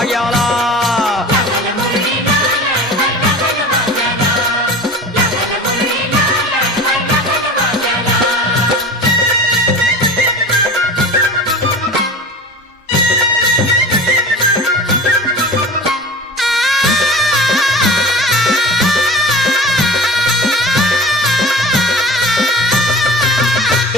भाग्याला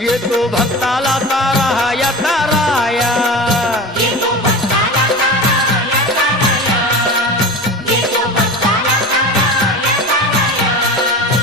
येतो भक्ताला ताराया ताराया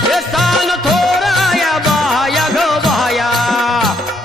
हे सान थोराया बाया ग बाया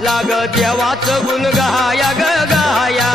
लाग देवाचं गुण गाया ग गाया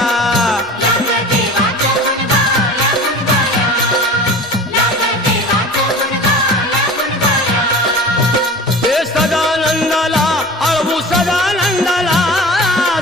हे सदानंदाला अळवू सदानंदाला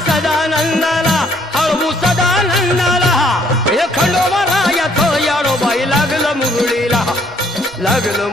सदानंदाला अळवू सदानंदाला हे खंडोबा रायाचं याडोबाई लागलं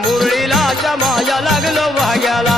मुरळीला जमाया लागलं भाग्याला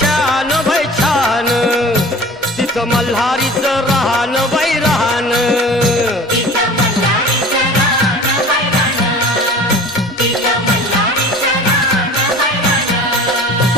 छान बाई छान तिथं मल्हारीचं राहण बाई राहण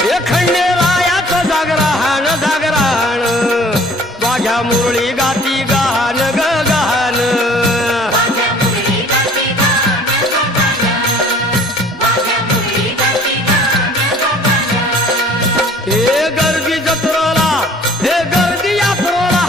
हे खंडेरायाचं जागराहण जागराहण माझ्या मुरळी गाती गान ग गान हे गर्दी जत्रेला हे गर्दी यात्रेला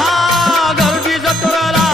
गर्दी जत्रेला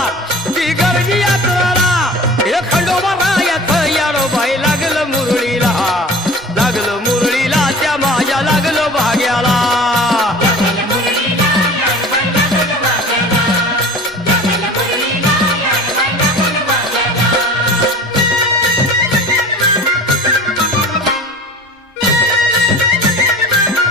ती गर्दी यात्रेला हे खंडोबा रायाचं याडोबाई लागलं मुरळीला त्या माझ्या लागलं भाग्याला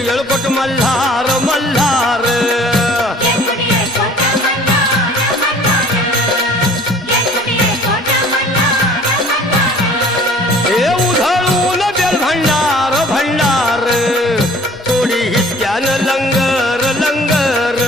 येळकोट मल्हार मल्हार हे उधळून बेल भंडार भंडार थोडी हिसक्यान लंगर लंगर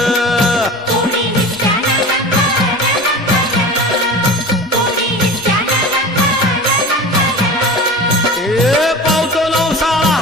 हे पावतो नवसाळा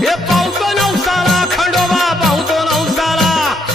हे पावतो नवसाळा खंडोबा पावतो नवसाळा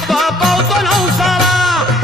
पावतो नवसाळा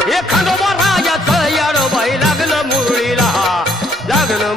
हे खंडोबा राजाचं याडोबाई लागलं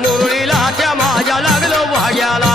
मुरळीला त्या माझ्या लागलं भाग्याला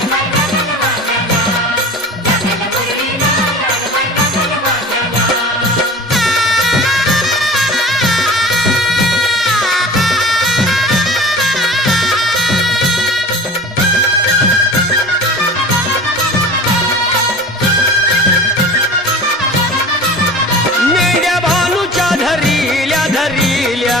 धरिल्या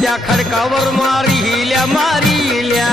त्या खडकावर मारिल्या मारिल्या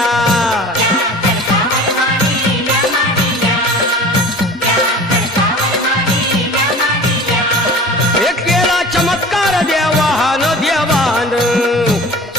एक केला चमत्कार देवान देवान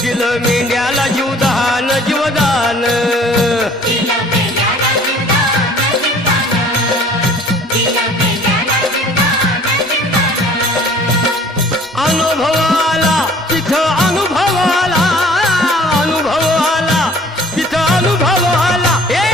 दिलं मेंढ्याला जीवदान जीवदान अनुभवाला तिथं अनुभवाला तिथं अनुभवाला हे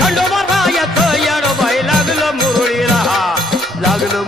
खंडोबा रायाचं याडोबाई लागलं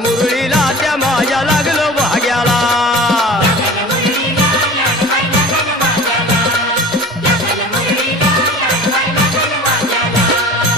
मुरळीला त्या माझ्या लागलं भाग्याला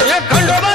हे खंडोबा